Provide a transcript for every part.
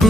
এতিয়া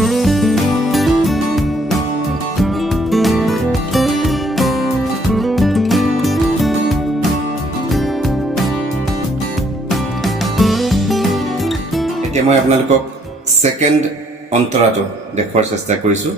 মই আপোনালোকক সেকেন্ড অন্তৰাটো দেখুৱাৰ চেষ্টা কৰিছো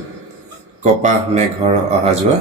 কপাহ মেঘৰ অহা যোৱা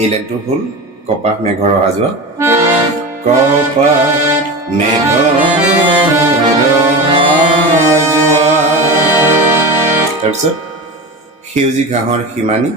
এই লাইনটো হ'ল কপাহ মেঘৰ অহা যোৱা কপাহ মেঘৰ অহা যোৱা তাৰপিছত সেউজী ঘাঁহৰ হিমানী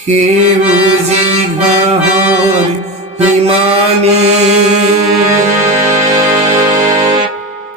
সেউজী ঘাঁহৰ হিমানী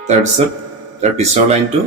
তাৰপিছত তাৰ পিছৰ লাইনটো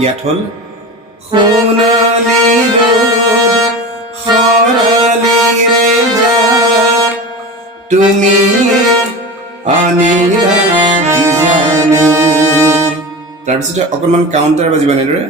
ইয়াত হ'ল সোণালী ৰ'দ খৰালিৰে জাক তুমি আনিলা কিজানি তাৰপিছতে অকণমান কাউণ্টাৰ বাজিব এনেদৰে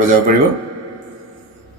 বজাব পাৰিব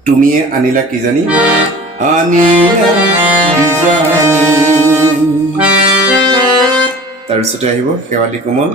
তুমিয়ে আনিলা কিজানি আনিলা কিজানি তাৰপিছতে আহিব শেৱালি কোমল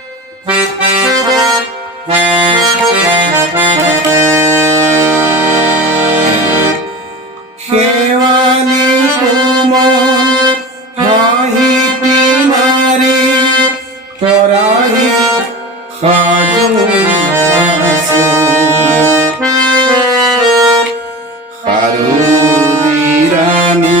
Sarodi Rani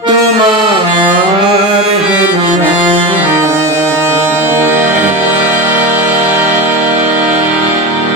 Tumar Henu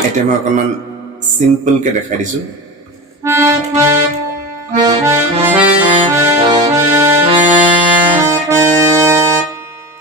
এটা মই অকণমান সিম্পল কে দেখাই দিছো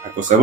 আকৌ চাব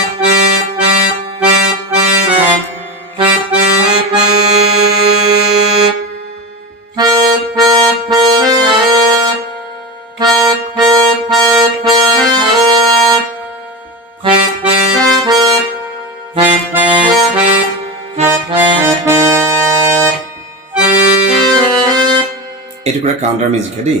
এইটো পুৰা কাউণ্টাৰ মিউজিক হে দেই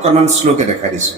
অকণমান স্লোকে দেখাই দিছো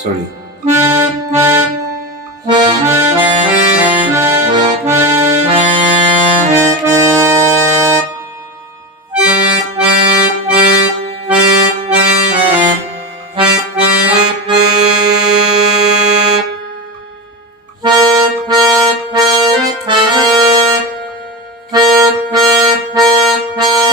সৰি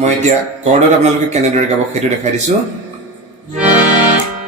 মই এতিয়া কৰ্ডত আপোনালোকে কেনেদৰে গাব সেইটো দেখাই দিছো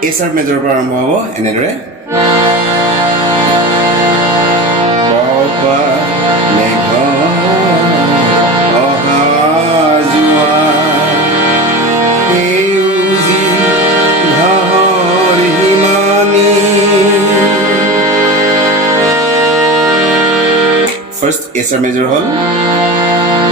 এ শাৰ্প মেজৰৰ পৰা আৰম্ভ হ'ব এনেদৰে এছাৰ মেজৰ হ'ল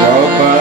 কপা,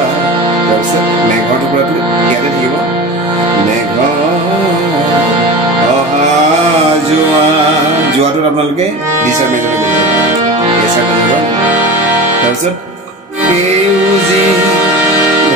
তাৰপিছত মেঘৰ টুকুৰাটো ইয়াতে থাকিব মেঘ অহা যোৱা, যোৱাটোত আপোনালোকে দিছাৰ মেজৰ এছাৰ মেজৰ। তাৰপিছত সেউজী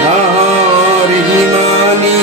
ঘাঁহৰ হিমানী,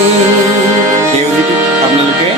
সেউজীটো আপোনালোকে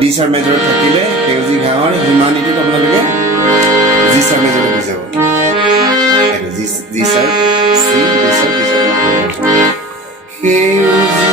দিছাৰ মেজৰত থাকিলে সেউজী ঘাঁহৰ হিমানীটোত আপোনালোকে জিছাৰ মেজৰত হৈ যাব। জিছাৰ চি দিছাৰ দিছাৰ সেউজী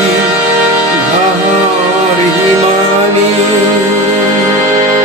ঘাঁহৰ হিমানী।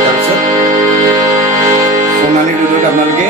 তাৰপিছত সোণালী ৰোডত আপোনালোকে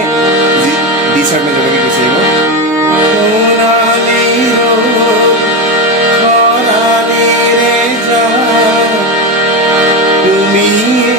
দিছাৰ মেজৰলৈকে গুচি আহিব। সোণালী ৰোড খৰালিৰে যায় তুমিয়ে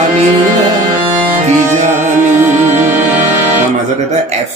আনিলা কিজানি, মই মাজত এটা এফ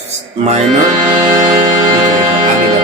মাইনৰ আনিলা,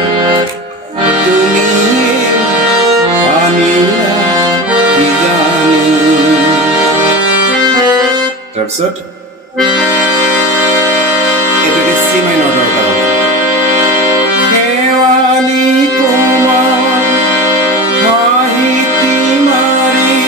তুমিয়ে আনিলা কিজানি। তাৰপিছত এইটো চি মাইনৰ দৰকাৰ হ'ব। শেৱালি তোমাৰ হাঁহিতি মাৰি,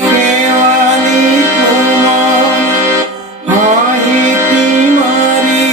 শেৱালি তোমাৰ হাঁহিতি মাৰি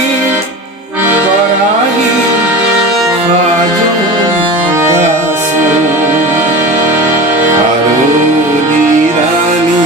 কৰাহি সাজো কাছো, সাৰদী ৰাণী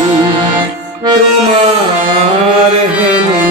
তোমাৰ হেনো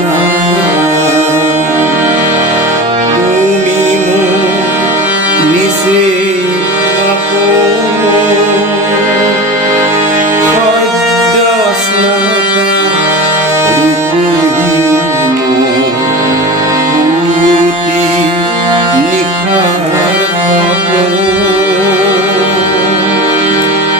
তুমি মোক নিচে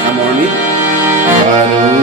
সামৰণিত সাৰদী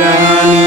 ৰাণী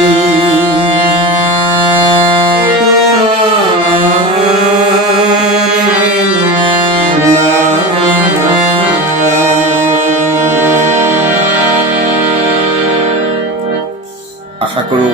আশা কৰোঁ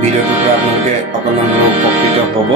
ভিডিঅ'টোৰ পৰা আপোনালোকে অকণমান হ'লেও উপকৃত হ'ব।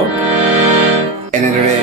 এনেদৰে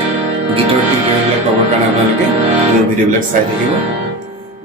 গীতৰ টিউটৰিয়েলবিলাক পাবৰ কাৰণে আপোনালোকে মোৰ ভিডিঅ'বিলাক চাই থাকিব।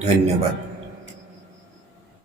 ধন্যবাদ।